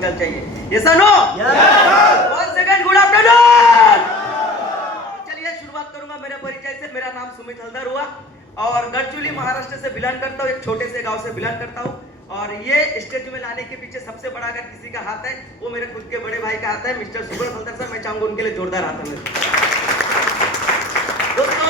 Hospital चाहिए। ये सनो वन सेकंड, गुड आफ्टरनून। चलिए शुरुआत करूंगा मेरे परिचय से। मेरा नाम सुमित हल्दर हुआ और गढ़चिरौली महाराष्ट्र से बिलोंग करता हूँ, एक छोटे से गांव से बिलोंग करता हूँ। और ये स्टेज में लाने के पीछे सबसे बड़ा अगर किसी का हाथ है वो मेरे खुद के बड़े भाई का हाथ है, मिस्टर सुब्रत हल्दर सर। मैं चाहूंगा उनके लिए जोरदार हाथ है। दोस्तों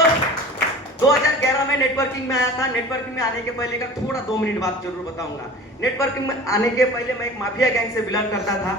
2011 में नेटवर्किंग में आया था। नेटवर्किंग में आने के पहले का थोड़ा 2 मिनट बात जरूर बताऊंगा। नेटवर्किंग में आने के पहले मैं एक माफिया गैंग से बिलोंग करता था।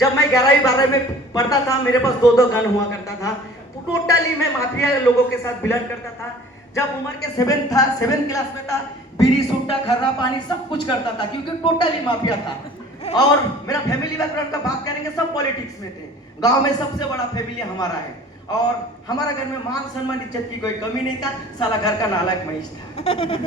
जब मैं 11वीं 12वीं में पढ़ता था मेरे पास 2-2 गन हुआ करता था। टोटली मैं माफिया लोगों के साथ बिलोंग करता था। जब उम्र के 7 क्लास में था, बीड़ी सुट्टा खर्रा पानी सब कुछ करता था क्योंकि टोटली माफिया था। और मेरा फैमिली बैकग्राउंड का बात करेंगे, सब पॉलिटिक्स में थे। गांव में सबसे बड़ा फैमिली हमारा है और हमारा घर में मान सम्मान इज्जत की कोई कमी नहीं था। साला घर का नालायक महेश था,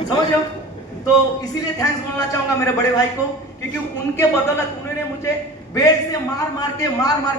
समझ लो। तो इसीलिए थैंक्स बोलना चाहूंगा मेरे बड़े भाई को, क्योंकि उनके बदौलत उन्होंने मुझे बेड से मार मार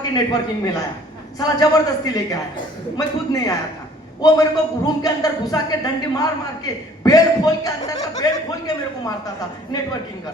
के नेटवर्किंग में लाया। साला जबरदस्ती लेके आया, मैं खुद नहीं आया था। वो मेरे को रूम के अंदर घुसा के डंडी मार के बेड खोल के अंदर का बेड खोल के मेरे को मारता था नेटवर्किंग कर।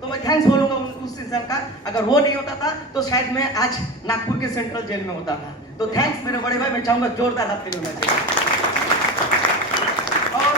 तो मैं थैंक्स बोलूंगा उस इंसान का। अगर वो नहीं होता था तो शायद मैं आज नागपुर के सेंट्रल जेल में होता था। तो थैंक्स मेरे बड़े भाई। मैं चाहूंगा जोरदार हाथ मिलना चाहिए। और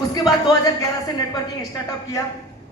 उसके बाद 2011 से नेटवर्किंग स्टार्टअप किया।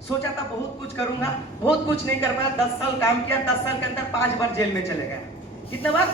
सोचा था बहुत कुछ करूंगा, बहुत कुछ नहीं कर पाया। 10 साल काम किया। 10 साल के अंदर 5 बार जेल में चले गए। कितने बार?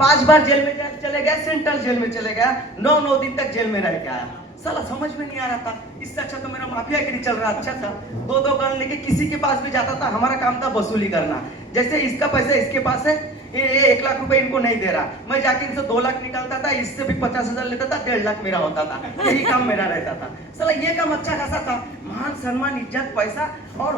5 बार जेल में चले गया। सेंट्रल जेल में चले गया। 9 दिन तक जेल में रह के आया। साला समझ में नहीं आ रहा था। इससे अच्छा तो मेरा माफियागिरी चल रहा अच्छा था। 2-2 गन लेके किसी के पास भी जाता था। हमारा काम था वसूली करना। जैसे इसका पैसा इसके पास है, ये 1 लाख रुपए इनको नहीं दे रहा, मैं जाके इनसे 2 लाख निकालता था। इससे भी 50,000 लेता था, 1.5 लाख मेरा होता था। यही काम मेरा रहता था। साला ये काम अच्छा खासा था। मान सम्मान इज्जत पैसा और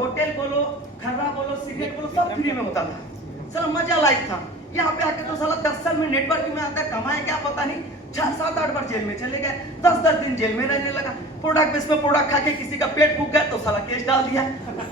होटल बोलो, खर्रा बोलो, सिगरेट बोलो, सब फ्री में होता था। साला मजा लाइफ था। यहाँ पे आके तो साला 10 साल में नेटवर्किंग में आता कमाए क्या पता नहीं। 6-7-8 बार जेल में चले गए। 10-10 दिन जेल में रहने लगा। प्रोडक्ट बेस में प्रोडक्ट खा के किसी का पेट फूक गया तो साला केस डाल दिया।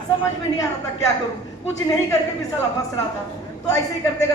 समझ में नहीं आ रहा था क्या करूं, कुछ नहीं करके भी साला फंस रहा था। तो ऐसे ही करते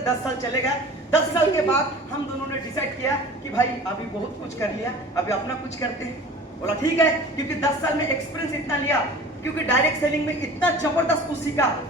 10 साल चले गए। 10 साल के बाद हम दोनों ने डिसाइड किया कि भाई अभी बहुत कुछ कर लिया, अभी अपना कुछ करते हैं। बोला ठीक है, क्योंकि 10 साल में एक्सपीरियंस इतना लिया, क्योंकि डायरेक्ट सेलिंग में इतना जबरदस्त कुछ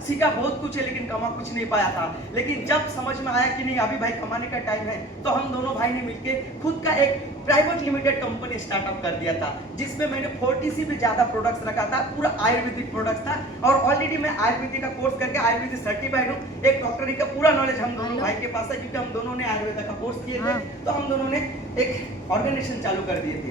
सीखा बहुत कुछ है, लेकिन कमा कुछ नहीं पाया था। लेकिन जब समझ में आया कि नहीं अभी भाई कमाने का टाइम है, तो हम दोनों भाई ने मिलके खुद का एक प्राइवेट लिमिटेड कंपनी स्टार्टअप कर दिया था, जिसमें मैंने 40 से भी ज्यादा प्रोडक्ट्स रखा था। पूरा आयुर्वेदिक प्रोडक्ट्स था और ऑलरेडी मैं आयुर्वेदिक का कोर्स करके आयुर्वेदिक सर्टिफाइड हूँ। एक डॉक्टरी का पूरा नॉलेज हम दोनों भाई के पास है, क्योंकि हम दोनों ने आयुर्वेद का कोर्स किए थे। तो हम दोनों ने एक ऑर्गेनाइजेशन चालू कर दिए थे।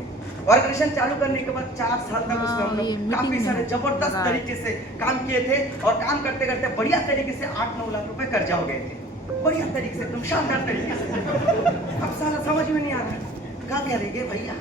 ऑर्गेनाइजेशन चालू करने के बाद 4 साल तक उसमें हम लोग काफी सारे जबरदस्त तरीके से काम किए थे और काम करते करते बढ़िया तरीके से 8-9 लाख रुपए कर्जा हो गए थे। बढ़िया तरीके से, एकदम शानदार तरीके से। अब सारा समझ में नहीं आ रहा क्या करेंगे भैया,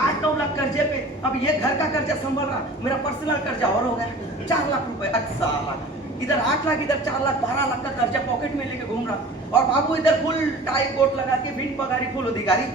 8-9 लाख कर्जे पे। अब ये घर का कर्जा संभल रहा, मेरा पर्सनल कर्जा और हो गया 4 लाख रुपए। अच्छा लाख, इधर 8 लाख, इधर 4 लाख, 12 लाख का कर्जा पॉकेट में लेके घूम रहा। और बाबू इधर फुल टाई कोट लगा के बिन पगारी फुल अधिकारी।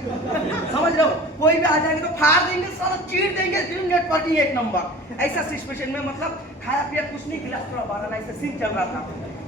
समझ रहे हो, कोई भी आ जाएंगे तो फाड़ देंगे, सारा चीर देंगे। Networking 1 number. ऐसा सिचुएशन में मतलब खाया पिया कुछ नहीं, गिलास थोड़ा बारह, ऐसा सीन चल रहा था।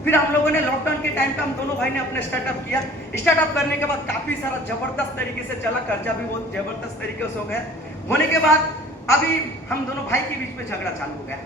फिर हम लोगों ने लॉकडाउन के टाइम पे हम दोनों भाई ने अपने स्टार्टअप किया। स्टार्टअप करने के बाद काफी सारा जबरदस्त तरीके से चला, कर्जा भी बहुत जबरदस्त तरीके से हो गया। होने के बाद अभी हम दोनों भाई के बीच में झगड़ा चालू हो गया।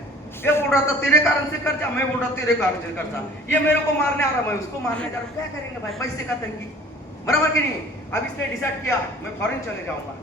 ये बोल रहा था तेरे कारण से कर्जा, मैं बोल रहा तेरे कारण से कर्जा। ये मेरे को मारने आ रहा, मैं उसको मारने जा रहा हूँ। क्या करेंगे भाई, पैसे का तंगी, बराबर कि नहीं। अब इसने डिसाइड किया मैं फॉरेन चले जाऊंगा।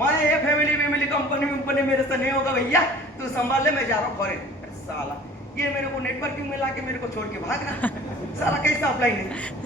मैं ये फैमिली कंपनी मेरे से नहीं होगा भैया, तू संभाल ले, मैं जा रहा हूँ फॉरेन। साला ये मेरे को नेटवर्किंग में लाके मेरे को छोड़ के भाग रहा। साला कैसा ऑफलाइन है।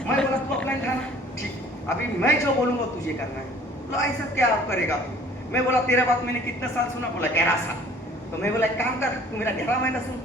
मैं बोला तू ऑफलाइन था ना, ठीक, अभी मैं जो बोलूंगा तुझे करना है। बोला ऐसा क्या करेगा तू। मैं बोला तेरा बात मैंने कितना साल सुना। बोला 11 साल। तो मैं बोला एक काम कर, तू मेरा 11 महीना सुन,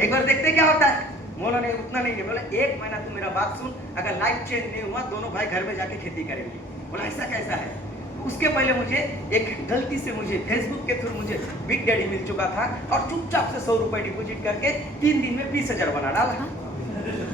एक बार देखते क्या होता है। बोला नहीं उतना नहीं है। बोला 1 महीना तू मेरा बात सुन, अगर लाइफ चेंज नहीं हुआ दोनों भाई घर में जाके खेती करेंगे। बोला ऐसा कैसा है। उसके पहले मुझे एक गलती से मुझे फेसबुक के थ्रू मुझे बिग डैडी मिल चुका था और चुपचाप से 100 रुपए डिपॉजिट करके 3 दिन में 20,000 बना डाला।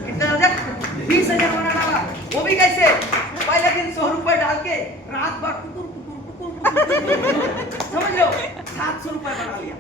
कितना हजार? 20,000 बना डाला। वो भी कैसे, पहले दिन 100 रुपए डाल के रात भर समझ लो 700 रुपए बना लिया।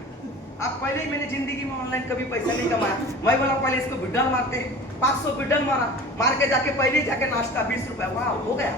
अब पहले ही मैंने जिंदगी में ऑनलाइन कभी पैसा नहीं कमाया। मैं बोला पहले इसको बिडल मारते, 500 बिडल मारा, मार के जाके पहले जाके नाश्ता 20 रुपए, वाह हो गया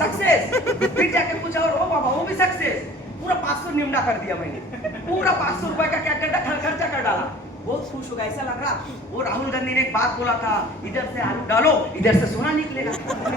सक्सेस। फिर जाके कुछ और, हो बाबा वो भी सक्सेस। पूरा 500 निमड़ा कर दिया मैंने। पूरा 500 रुपए का क्या खर्चा कर डाला। बहुत खुश होगा, ऐसा लग रहा वो राहुल गांधी ने एक बात बोला था, इधर से आलू डालो इधर से सोना निकलेगा।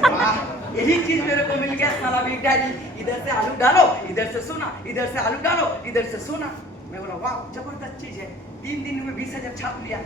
वाह, यही चीज मेरे को मिल गया साला बिग डैडी, इधर से आलू डालो इधर से सोना, इधर से आलू डालो इधर से सोना। मैं बोला वाह जबरदस्त चीज है। 3 दिन में 20,000 छाप लिया।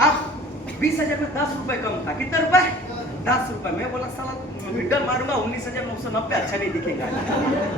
अब 20,000 में 10 रुपए कम था, कितने रुपए? 10 रुपए। मैं बोला साला मीटर मारूंगा 19,990, अच्छा नहीं दिखेगा,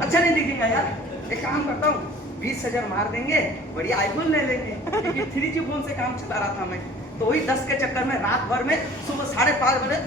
अच्छा नहीं दिखेगा यार। एक काम करता हूँ 20,000 मार देंगे, बढ़िया आईफोन ले लेंगे, क्योंकि 3G फोन से काम चला रहा था मैं। तो वही 10 के चक्कर में रात भर में सुबह 5:30 बजे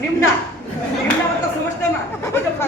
निम्डा मतलब समझते ना, वो जब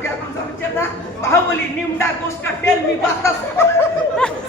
क्या कौन सा पिक्चर था, बाहुबली, निम्डा गोश्त का टेल मी बात,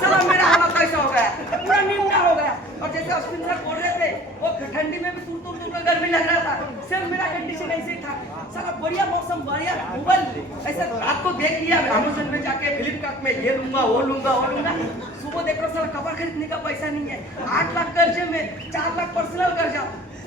साला मेरा हालत ऐसा हो गया, पूरा निम्डा हो गया। और जैसे अश्विन सर बोल रहे थे, वो ठंडी में भी तुर गर्मी लग रहा था, सेम मेरा कंडीशन ऐसे ही था। साला बढ़िया मौसम, बढ़िया मोबाइल ऐसे रात को देख लिया अमेज़न में जाके, फ्लिपकार्ट में ये लूंगा वो लूंगा वो लूंगा। सुबह देख रहा साला कवर खरीदने का पैसा नहीं है, 8 लाख कर्जे में, 4 लाख पर्सनल कर्जा,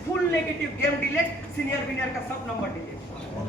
full negative, game delete, senior veneer का सब नंबर डिलीट।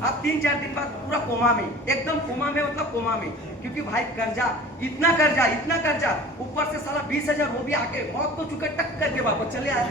अब 3-4 दिन बाद पूरा कोमा में, एकदम कोमा में, मतलब कोमा में, क्योंकि भाई कर्जा, इतना कर्जा, ऊपर से साला 20,000 वो भी आके मौत को चुके टक करके वापस चले आए।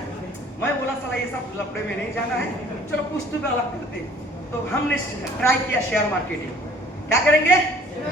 मैं बोला साला ये सब लफड़े में नहीं जाना है, चलो कुछ तो अलग करते। तो हमने ट्राई किया शेयर मार्केटिंग। क्या करेंगे?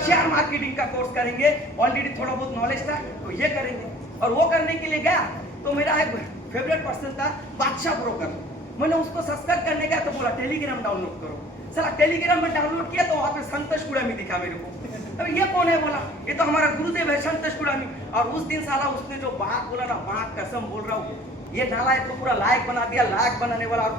शेयर मार्केटिंग का कोर्स करेंगे। ऑलरेडी थोड़ा बहुत नॉलेज था तो ये करेंगे। और वो करने के लिए गया तो मेरा एक फेवरेट पर्सन था बादशाह ब्रोकर। मैंने उसको सब्सक्राइब करने गया तो बोला टेलीग्राम डाउनलोड करो। साला टेलीग्राम में डाउनलोड किया तो वहां पे संतोष कुड़ामी दिखा मेरे को। अब ये कौन है? बोला ये तो हमारा गुरुदेव है संतोष कुड़ामी। और उस दिन साला उसने जो बात बोला ना, बात कसम बोल रहा हूँ, ये नालायक को पूरा लायक बना दिया। लायक बनाने वाला और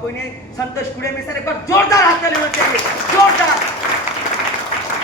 कोई नहीं, संतोष कुड़ामी सर। एक बार जोरदार हाथ ताली होनी चाहिए, जोरदार।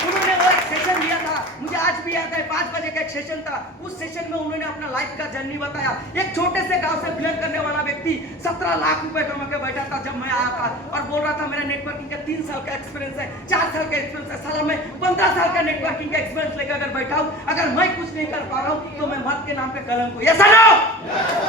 उन्होंने वो एक सेशन दिया था, मुझे आज भी याद है, 5 बजे का एक सेशन था। उस सेशन में उन्होंने अपना लाइफ का जर्नी बताया। एक छोटे से गांव से बिलोंग करने वाला व्यक्ति 17 लाख रुपए कमा के बैठा था जब मैं आया था, और बोल रहा था मेरा नेटवर्किंग का 3 साल का एक्सपीरियंस है, 4 साल का एक्सपीरियंस है। साला मैं 15 साल का नेटवर्किंग का एक्सपीरियंस लेकर अगर बैठा हूं, अगर मैं कुछ नहीं कर पा रहा हूं तो मैं मत के नाम पे कलंक हूं। Yes no?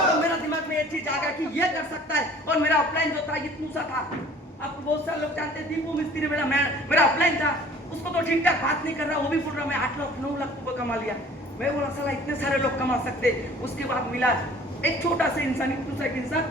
तो मेरा दिमाग में ये चीज आ गया कि ये कर सकता है। और मेरा अपलाइन जो था इतना सा था। आपको बहुत सारे लोग जानते हैं दीपू मिस्त्री, मेरा अपलाइन था। उसको तो ठीक ठाक बात नहीं कर रहा, वो भी बोल रहा मैं 8 लाख 9 लाख रुपए कमा लिया। मैं बोला साला इतने सारे लोग कमा सकते। उसके बाद मिला एक छोटा सा इंसान, इतना सा इंसान,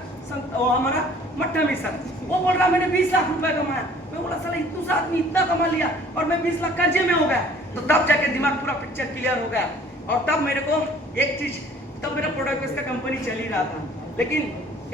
हमारा मट्टा मिसर, वो बोल रहा मैंने 20 लाख रुपए कमाया। मैं बोला साला इतना सा आदमी इतना कमा लिया और मैं 20 लाख कर्जे में हो गया। तो तब जाके दिमाग पूरा पिक्चर क्लियर हो गया। और तब मेरे को एक चीज, तब मेरा प्रोडक्ट बेस का कंपनी चल ही रहा था। लेकिन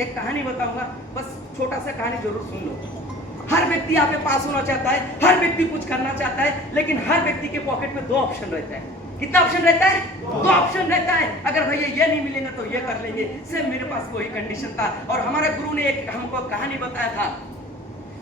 एक कहानी बताऊंगा, बस छोटा सा कहानी जरूर सुन लो। हर व्यक्ति यहाँ पे पास होना चाहता है, हर व्यक्ति कुछ करना चाहता है, लेकिन हर व्यक्ति के पॉकेट में 2 ऑप्शन रहता है। कितना ऑप्शन रहता है? 2 ऑप्शन रहता है। अगर भैया ये नहीं मिलेगा तो ये कर लेंगे। सेम मेरे पास वही कंडीशन था। और हमारे गुरु ने एक हमको कहानी बताया था।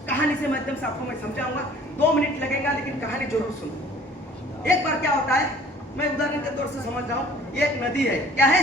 कहानी से माध्यम से आपको मैं समझाऊंगा, 2 मिनट लगेगा लेकिन कहानी जरूर सुनो। एक बार क्या होता है, मैं उदाहरण के तौर से समझ रहा हूँ। ये एक नदी है, क्या है?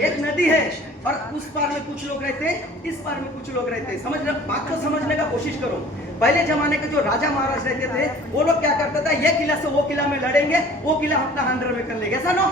एक नदी है, और उस पार में कुछ लोग रहते हैं, इस पार में कुछ लोग रहते हैं। समझ रहे? बात को समझने का कोशिश करो। पहले जमाने के जो राजा महाराज रहते थे, वो लोग क्या करते थे, ये किला से वो किला में लड़ेंगे, वो किला अपना अंडर में कर लेंगे, ऐसा ना?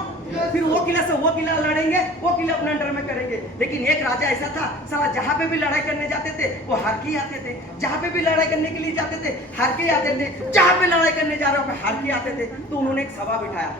फिर वो किला से वो किला लड़ेंगे, वो किला अपना अंडर में करेंगे। लेकिन एक राजा ऐसा था, साला जहां पे भी लड़ाई करने जाते थे वो हार के आते थे, जहां पे भी लड़ाई करने के लिए जाते थे हार के आते थे, जहां पे लड़ाई करने जा रहे हो हार के आते थे। तो उन्होंने एक सभा बिठाया,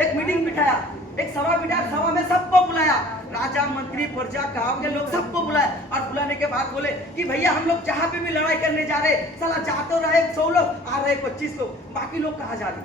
एक मीटिंग बिठाया, एक सभा बिठाया। सभा में सबको बुलाया, राजा मंत्री प्रजा गांव के लोग सबको बुलाया। और बुलाने के बाद बोले कि भैया हम लोग जहां पे भी लड़ाई करने जा रहे, साला जाते रहे 100 लोग, आ रहे 25 लोग, बाकी लोग कहाँ जा रहे?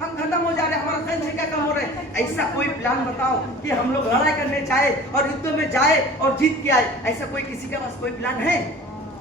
हम खत्म हो जा रहे, हमारा संख्या कम हो रहे। ऐसा कोई प्लान बताओ कि हम लोग लड़ाई करने जाए और युद्ध में जाए और जीत के आए। ऐसा कोई किसी के पास कोई प्लान है?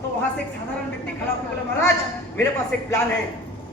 तो वहां से एक साधारण व्यक्ति खड़ा होकर बोला महाराज मेरे पास एक प्लान है।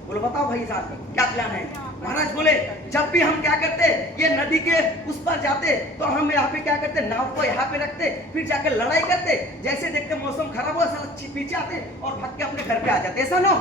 बोलो बताओ भाई साहब क्या प्लान है? महाराज बोले जब भी हम क्या करते, ये नदी के उस पर जाते तो हम यहाँ पे क्या करते, नाव को यहाँ पे रखते, फिर जाकर लड़ाई करते, जैसे देखते मौसम खराब हुआ साला पीछे आते और भाग के अपने घर पे आ जाते। ऐसा ना?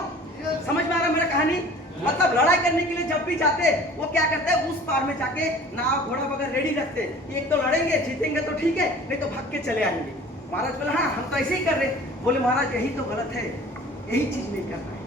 समझ में आ रहा मेरा कहानी? मतलब लड़ाई करने के लिए जब भी जाते वो क्या करते हैं, उस पार में जाके नाव घोड़ा वगैरह रेडी रखते। एक तो लड़ेंगे, जीतेंगे तो ठीक है, नहीं तो भाग के चले आएंगे। महाराज बोले हाँ हम तो ऐसे ही कर रहे। बोले महाराज यही तो गलत है, यही चीज नहीं करना है,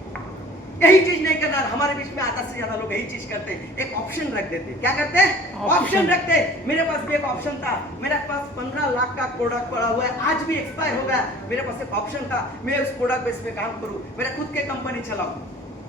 यही चीज नहीं करना। हमारे बीच में आधा से ज्यादा लोग यही चीज करते हैं, एक ऑप्शन रख देते। क्या करते हैं? ऑप्शन रखते। मेरे पास भी एक ऑप्शन था, मेरे पास 15 लाख का प्रोडक्ट पड़ा हुआ है, आज भी एक्सपायर हो गया। मेरे पास एक ऑप्शन था, मैं उस प्रोडक्ट बेस पे काम करूं, मेरा खुद के कंपनी चलाऊं।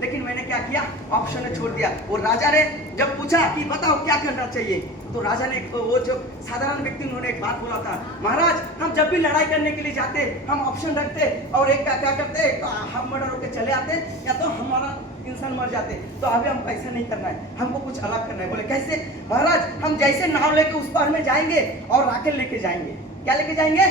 लेकिन मैंने क्या किया, ऑप्शन में छोड़ दिया। वो राजा ने जब पूछा कि बताओ क्या करना चाहिए, तो राजा ने वो जो साधारण व्यक्ति उन्होंने एक बात बोला था, महाराज हम जब भी लड़ाई करने के लिए जाते हम ऑप्शन रखते और एक क्या करते, हम मर्डर होकर चले आते या तो हमारा इंसान मर जाते। तो अभी हमको ऐसा नहीं करना है, हमको कुछ अलग करना है। बोले कैसे? महाराज हम जैसे नाव लेके उस पार में जाएंगे और राकेल लेके जाएंगे। क्या लेके जाएंगे?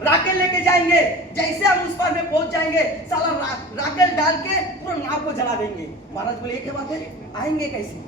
राकेल लेके जाएंगे। जैसे हम उस पार में पहुंच जाएंगे, साला राकेल डाल के पूरा नाव को जला देंगे। महाराज बोले ये क्या बात है, आएंगे कैसे?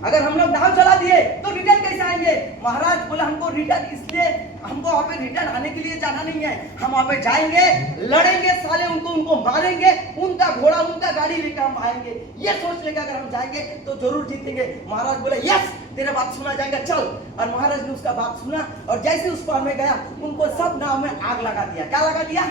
अगर हम लोग नाव चला दिए तो रिटर्न कैसे आएंगे? महाराज बोले हमको रिटर्न इसलिए, हमको वहां पे रिटर्न आने के लिए जाना नहीं है, हम वहां पे जाएंगे, लड़ेंगे साले, उनको मारेंगे, उनका घोड़ा उनका गाड़ी लेकर हम आएंगे। ये सोच लेकर अगर हम जाएंगे तो जरूर जीतेंगे। महाराज बोले यस तेरा बात सुना जाएगा, चल। और महाराज ने उसका बात सुना और जैसे उस पार में गया उनको सब नाव में आग लगा दिया। क्या लगा दिया?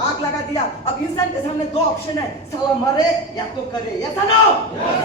आग लगा दिया। अब इंसान के सामने दो ऑप्शन है, साला मरे या तो करे, या था ना,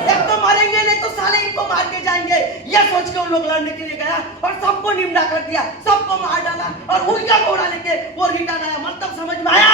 या तो मरेंगे नहीं तो साले इनको मार के जाएंगे। ये सोच के उन लोग लड़ने के लिए गया और सबको निमड़ा कर दिया, सबको मार डाला और उनका घोड़ा लेके वो रिटर्न आया। मतलब समझ में आया?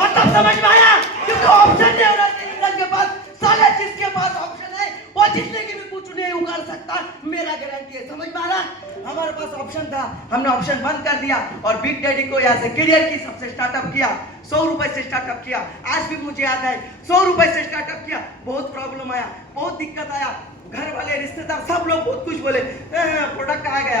मतलब समझ में आया? क्योंकि ऑप्शन नहीं होना चाहिए इंसान के पास। साले जिसके पास ऑप्शन है वो जितने की भी कुछ नहीं उगाड़ सकता, मेरा गारंटी है। समझ में आ रहा? हमारे पास ऑप्शन था, हमने ऑप्शन बंद कर दिया और बिग डैडी को यहाँ से करियर की सबसे स्टार्टअप किया। 100 रुपए से स्टार्टअप किया। आज भी मुझे याद है 100 रुपए से स्टार्टअप किया। बहुत प्रॉब्लम आया, बहुत दिक्कत आया, घर वाले रिश्तेदार सब लोग बहुत कुछ बोले, प्रोडक्ट कहाँ गया,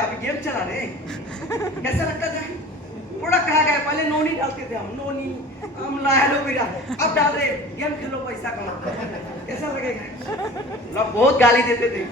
अभी गेम चला रहे कैसा लगता था? प्रोडक्ट कहाँ गया? पहले नोनी डालते थे हम, नोनी आमला एलोवेरा, अब डाल रहे गेम खेलो पैसा कमाओ। कैसा लगेगा? लोग बहुत गाली देते थे,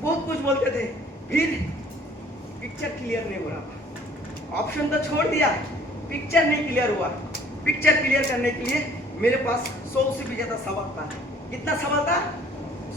बहुत कुछ बोलते थे, फिर पिक्चर क्लियर नहीं हो रहा। ऑप्शन तो छोड़ दिया, पिक्चर नहीं क्लियर हुआ। पिक्चर क्लियर करने के लिए मेरे पास 100 से भी ज्यादा सबक था। कितना सबक था?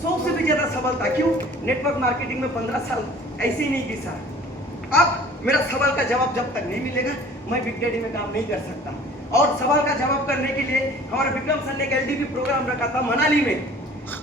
100 से भी ज्यादा सबक था। क्यों? नेटवर्क मार्केटिंग में 15 साल ऐसे ही नहीं घिसा। अब मेरा सवाल का जवाब जब तक नहीं मिलेगा मैं बिग डैडी में काम नहीं कर सकता। और सवाल का जवाब करने के लिए हमारे विक्रम सर ने एक एलडीपी प्रोग्राम रखा था मनाली में,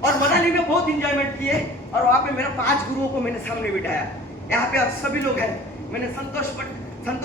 और मनाली में बहुत इंजॉयमेंट किए। और वहाँ पे मेरा 5 गुरुओं को मैंने सामने बिठाया। यहाँ पे आप सभी लोग हैं। मैंने संतोष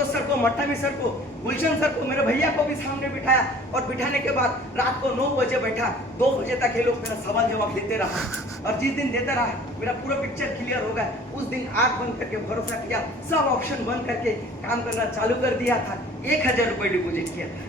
सर को, मट्टामी सर को, गुलशन सर को, मेरे भैया को भी सामने बिठाया। और बिठाने के बाद रात को 9 बजे बैठा, 2 बजे तक ये लोग मेरा सवाल जवाब देते रहा। और जिस दिन देता रहा मेरा पूरा पिक्चर क्लियर हो गया, उस दिन आंख बंद करके भरोसा किया, सब ऑप्शन बंद करके काम करना चालू कर दिया था। 1000 रुपए डिपोजिट किया था।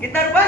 कितना रुपए?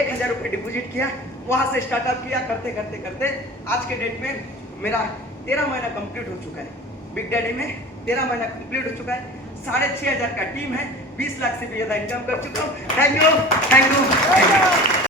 1000 रुपए डिपोजिट किया। वहां से स्टार्टअप किया। करते करते करते आज के डेट में मेरा 13 महीना कंप्लीट हो चुका है। बिग डैडी में 13 महीना कंप्लीट हो चुका है। 6500 का टीम है, 20 लाख से भी ज्यादा इनकम कर चुका हूँ। Thank you.